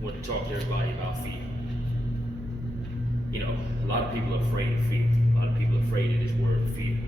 want to talk to everybody about fear. You know, a lot of people are afraid of fear. A lot of people are afraid of this word fear.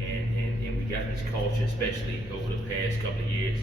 And we got this culture, especially over the past couple of years,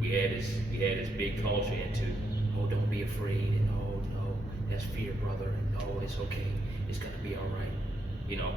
we had this big culture into, oh, don't be afraid, and oh no, that's fear, brother, and no, it's okay, it's gonna be all right. You know,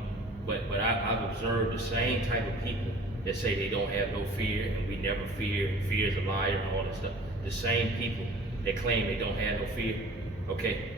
but I've observed the same type of people that say they don't have no fear and we never fear, and fear is a liar and all that stuff. The same people that claim they don't have no fear, okay,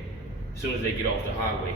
as soon as they get off the highway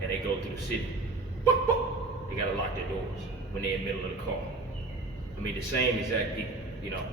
and they go through the city, they gotta lock their doors when they're in the middle of the car. I mean, the same exact people, you know.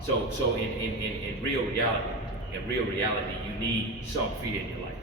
So in real reality, you need some fear in your life,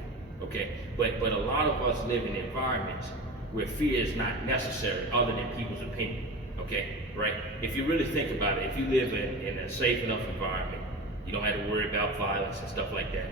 okay? But a lot of us live in environments where fear is not necessary other than people's opinion, okay, right? If you really think about it, if you live in a safe enough environment, you don't have to worry about violence and stuff like that,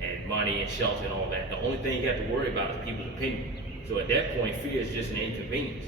and money and shelter and all that. The only thing you have to worry about is people's opinion. So at that point, fear is just an inconvenience.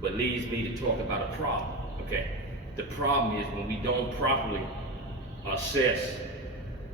But leads me to talk about a problem, okay? The problem is when we don't properly assess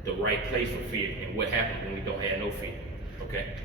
the right place for fear and what happens when we don't have no fear, okay?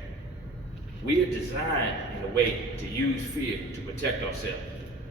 We are designed in a way to use fear to protect ourselves,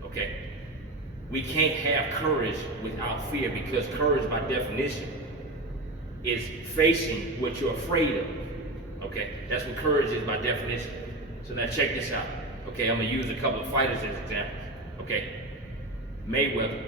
okay? We can't have courage without fear, because courage by definition is facing what you're afraid of, okay? That's what courage is by definition. So now check this out, okay? I'm gonna use a couple of fighters as examples, okay? Mayweather,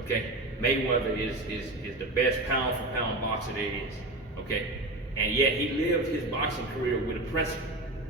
okay? Mayweather is the best pound for pound boxer there is, okay? And yet he lived his boxing career with a principle,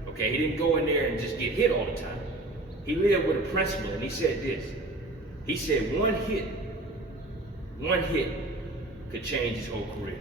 okay? He didn't go in there and just get hit all the time. He lived with a principle, and he said this. He said one hit could change his whole career.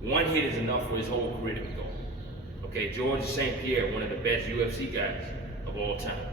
One hit is enough for his whole career to be gone. Okay, Georges St-Pierre, one of the best UFC guys of all time.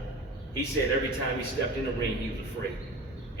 He said every time he stepped in the ring, he was afraid.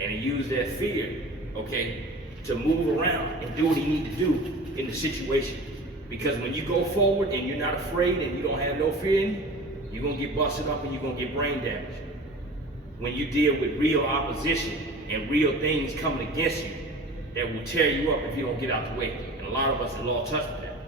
And he used that fear, okay, to move around and do what he needed to do in the situation. Because when you go forward and you're not afraid and you don't have no fear in you, you're gonna get busted up and you're gonna get brain damage. When you deal with real opposition and real things coming against you that will tear you up if you don't get out the way. And a lot of us have lost touch with that.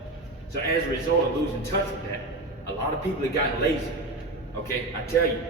So as a result of losing touch with that, a lot of people have gotten lazy. Okay, I tell you,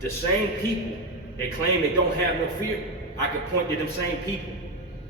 the same people that claim they don't have no fear, I could point to them same people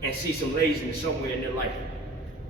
and see some laziness somewhere in their life.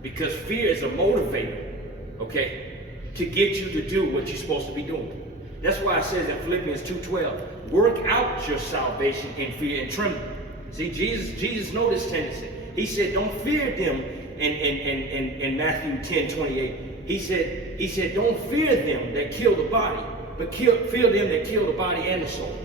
Because fear is a motivator, okay, to get you to do what you're supposed to be doing. That's why it says in Philippians 2:12, work out your salvation in fear and trembling. See, Jesus knows this tendency. He said, don't fear them in Matthew 10:28. He said, don't fear them that kill the body, but fear them that kill the body and the soul.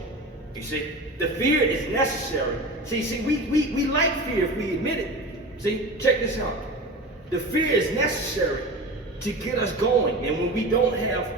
You see, the fear is necessary. See, we like fear if we admit it. See, check this out. The fear is necessary to get us going. And when we don't have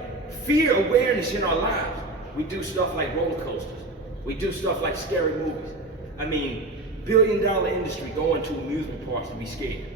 fear awareness in our lives, we do stuff like roller coasters. We do stuff like scary movies. I mean, billion-dollar industry going to amusement parks to be scared.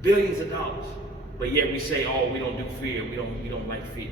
Billions of dollars. But yet we say, oh, we don't do fear. We don't like fear.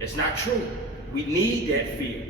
It's not true. We need that fear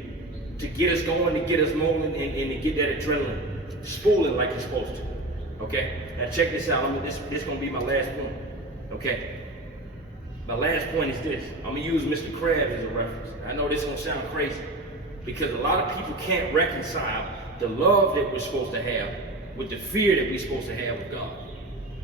to get us going, to get us moving, and to get that adrenaline spooling like it's supposed to. Okay? Now check this out. This is going to be my last point. Okay? My last point is this. I'm going to use Mr. Krabs as a reference. I know this is going to sound crazy, because a lot of people can't reconcile the love that we're supposed to have with the fear that we're supposed to have with God.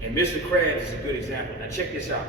And Mr. Krabs is a good example. Now check this out.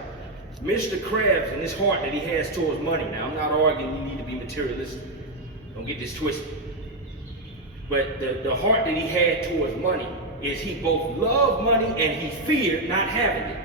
Mr. Krabs and this heart that he has towards money. Now I'm not arguing you need to be materialistic. Don't get this twisted. But the heart that he had towards money is he both loved money and he feared not having it.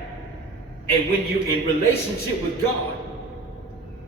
And when you're in relationship with God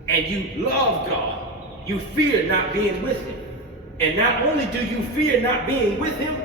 and you love God, you fear not being with him. And not only do you fear not being with him,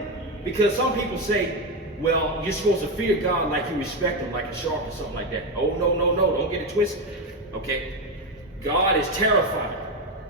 because some people say, well, you're supposed to fear God like you respect him, like a shark or something like that. Oh, no, don't get it twisted, okay? God is terrifying.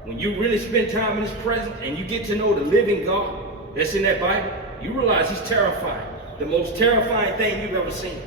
When you really spend time in his presence and you get to know the living God that's in that Bible, you realize he's terrifying. The most terrifying thing you've ever seen.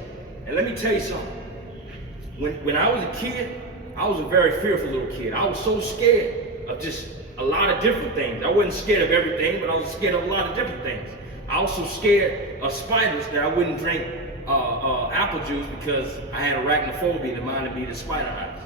And let me tell you something. When I was a kid, I was a very fearful little kid. I was so scared of just a lot of different things. I wasn't scared of everything, but I was scared of a lot of different things. I was so scared of spiders that I wouldn't drink apple juice because I had arachnophobia, that reminded me of the spider eyes.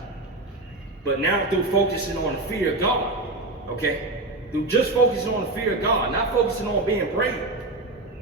But now through focusing on the fear of God, okay, through just focusing on the fear of God, not focusing on being brave,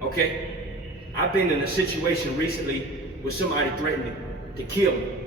okay, I've been in a situation recently where somebody threatened to kill me,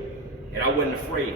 and I wasn't afraid.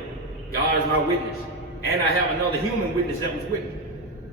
God is my witness, and I have another human witness that was with me,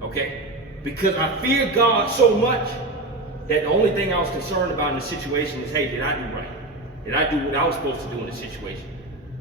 okay, because I fear God so much that the only thing I was concerned about in the situation is, hey, did I do right? Did I do what I was supposed to do in the situation?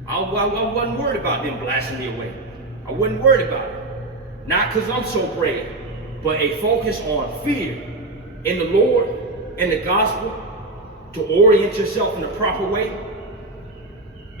I wasn't worried about them blasting me away. I wasn't worried about it. Not because I'm so brave, but a focus on fear in the Lord and the gospel to orient yourself in the proper way.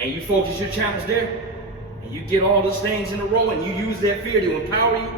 And you focus your challenge there, and you get all those things in a row, and you use that fear to empower you,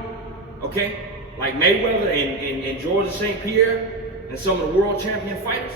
okay? Like Mayweather and George St. Pierre and some of the world champion fighters.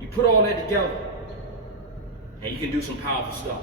You put all that together, and you can do some powerful stuff.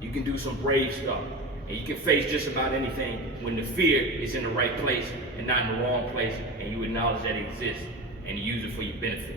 You can do some brave stuff. And you can face just about anything when the fear is in the right place and not in the wrong place, and you acknowledge that it exists and you use it for your benefit.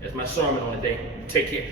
That's my sermon on the day. Take care.